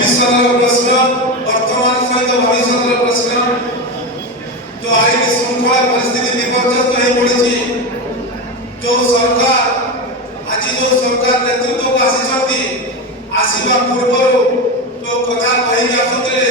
भविष्य प्रश्न वर्तमान सहित भविष्य प्रश्न जो आईन श्रृंखला परिस्थिति विपर्यस्त हो पड़ी जो सरकार आज जो सरकार नेतृत्व को आसवा पूर्व जो कथा कही आसुले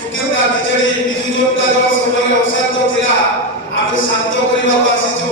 सुकेंद्रा बिजेडी विजु जनता दल समय अशांत थिला आम शांत करने को आसीचु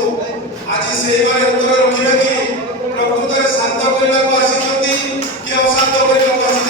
आज से उत्तर रखिबे कि प्रकृत में शांत करने को आसी कि अशांत करने को आसी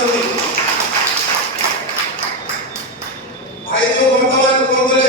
भाई जो वर्तमान कहते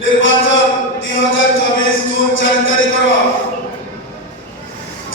निर्वाचन 2024 जून 4 तारिख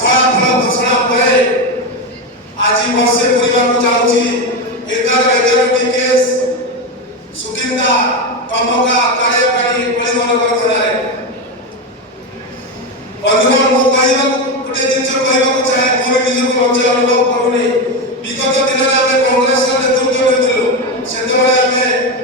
फलाफल घोषणा पर आज वर्षे पूरा जाऊँगी 11 केस सुकिंदा कमका काड़ेपाड़ी कलिंगनगर थाना बंधुगण मो कहवा गोटे जिन कहवा चाहे मोर निज को लज्जा अनुभव करूनी विगत दिन में आम कांग्रेस नेतृत्व करथिलु सेतबेले आम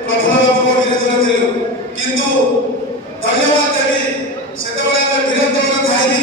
प्रफुल्ल बाबू विरोध थिलु किंतु धन्यवाद देवी सेतबेले आम विरोध थाई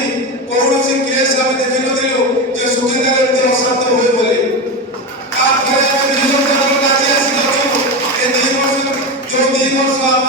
कौन केस आम देखि नथिलु जे सुकिंदा एमती अशांत होय बोली का करे आम विरोध करन आसी आसी ए 2 वर्ष जो 2 वर्ष आम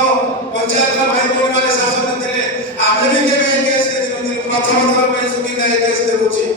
पंचायत भाई बोल माने शासन थिले आम भी केबे केस देखि प्रथम थर पे सुकिंदा केस देखुची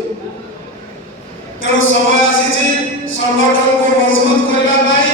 तेणु समय आसी संगठन को मजबूत करबा पाई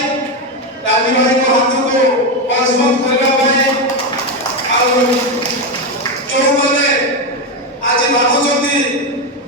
डाली भाई को हाथ को मजबूत करबा पाई आ जो माने आज भाबुचंती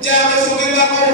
जे आमे सुकिंदा को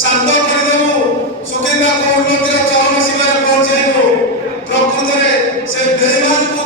शांत कर देबो सुकिंदा को उन्नतिर चरम सीमा रे पहुंचाइबो प्रकृत रे से बेईमान को